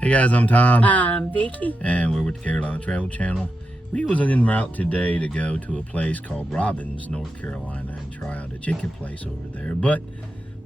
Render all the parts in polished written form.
Hey guys, I'm Tom. I'm Vicky. And we're with the Carolina Travel Channel. We was en route today to go to a place called Robbins, North Carolina, and try out a chicken place over there. But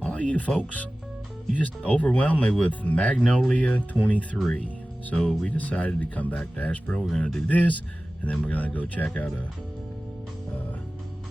all you folks, you just overwhelmed me with Magnolia 23. So we decided to come back to Asheboro. We're gonna do this, and then we're gonna go check out a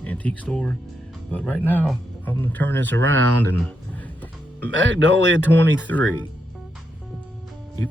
antique store. But right now, I'm gonna turn this around and Magnolia 23.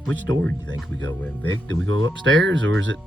Which door do you think we go in, Vic? Do we go upstairs or is it?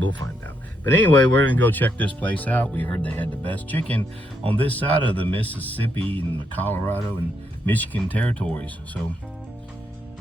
We'll find out. But anyway, we're gonna go check this place out. We heard they had the best chicken on this side of the Mississippi and the Colorado and Michigan territories. So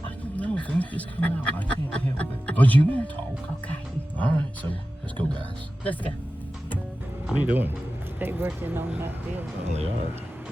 I don't know, things just come out. I can't help it. But you won't talk. Okay. All right, so let's go, guys. Let's go. What are you doing? They're working on that building. Well, they are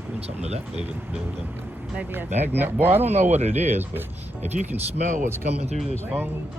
doing something to that big building. Maybe I Well, I don't know what it is, but if you can smell what's coming through this phone,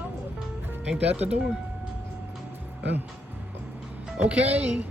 ain't that the door? Oh. Okay.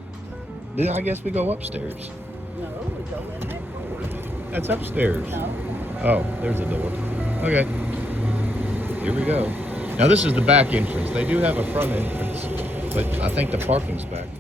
Then I guess we go upstairs. No, we go in that door. That's upstairs. No. Oh, there's a door. Okay. Here we go. Now this is the back entrance. They do have a front entrance, but I think the parking's back here.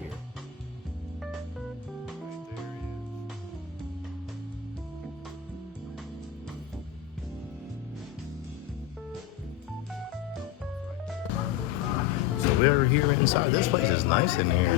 So we're here inside. This place is nice in here.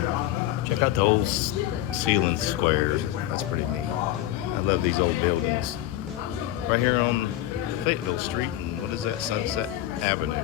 Check out the old ceiling squares. That's pretty neat. I love these old buildings. Right here on Fayetteville Street, and what is that? Sunset Avenue.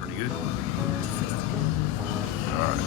Pretty good. All right.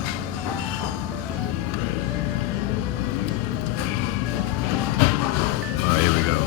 All right, here we go.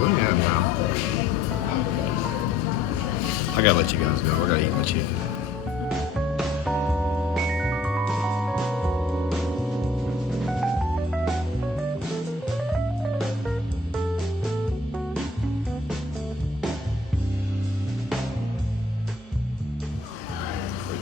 Look at it now. I gotta let you guys go. I gotta eat my chicken.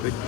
Good. All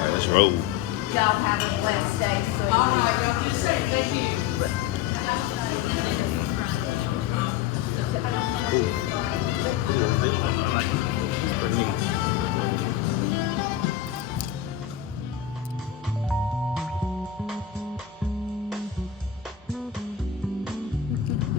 right, let's roll. Y'all have a blessed day. So all right, y'all be safe. Thank you. Cool. I like it. It's pretty neat.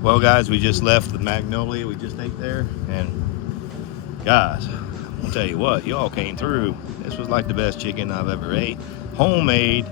Well, guys, we just left the Magnolia. We just ate there, and guys, I'll tell you what, y'all came through. This was like the best chicken I've ever ate. Homemade,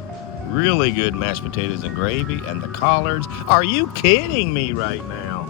really good mashed potatoes and gravy, and the collards. Are you kidding me right now?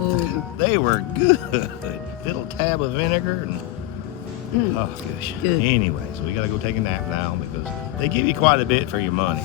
Ooh. They were good. Little tab of vinegar and oh gosh. Good. Anyway, so we gotta go take a nap now because they give you quite a bit for your money.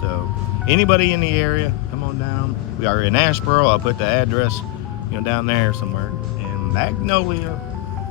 So anybody in the area, come on down. We are in Asheboro. I'll put the address, down there somewhere. In Magnolia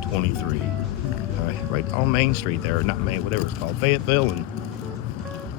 23. All right on Main Street there, not Main, whatever it's called, Fayetteville and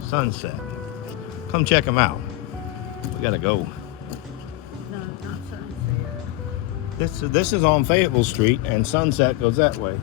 Sunset. Come check them out. We gotta go. No, not Sunset. This is on Fayetteville Street, and Sunset goes that way.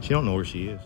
She don't know where she is.